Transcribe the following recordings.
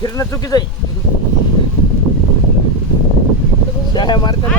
फिरणं चुकीचं आहे. शाळा मारतात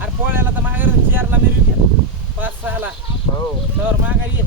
अरे पोळ्याला तर मागे 4ला मिरवी 5-6ला हो तर मागावी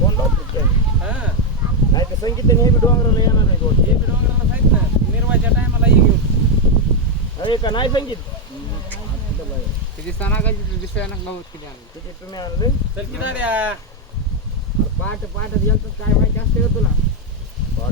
फोन लावतो नाही तर संगीत हे बी डोंगराला येणार आहे हे बी डोंगराला साईड ना मिरवाच्या टायमाला ये घेऊन अरे का नाही संगीत किती तुम्ही आणले चल की दाद्या पाठ यांचं काय माहिती असते का तुला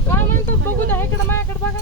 काय म्हणतो बघू द्या इकडे माझ्याकडे बघा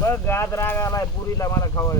बघ आज राग आलाय पुरीला मला खवळ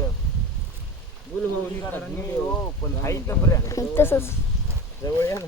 हो पण आई तर तसंच जवळ या ना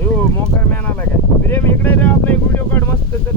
हो मोकर मॅन आला काय प्रेम इकडे रे आपला एक व्हिडिओ काढ मस्त तर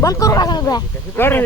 बंद करू टाका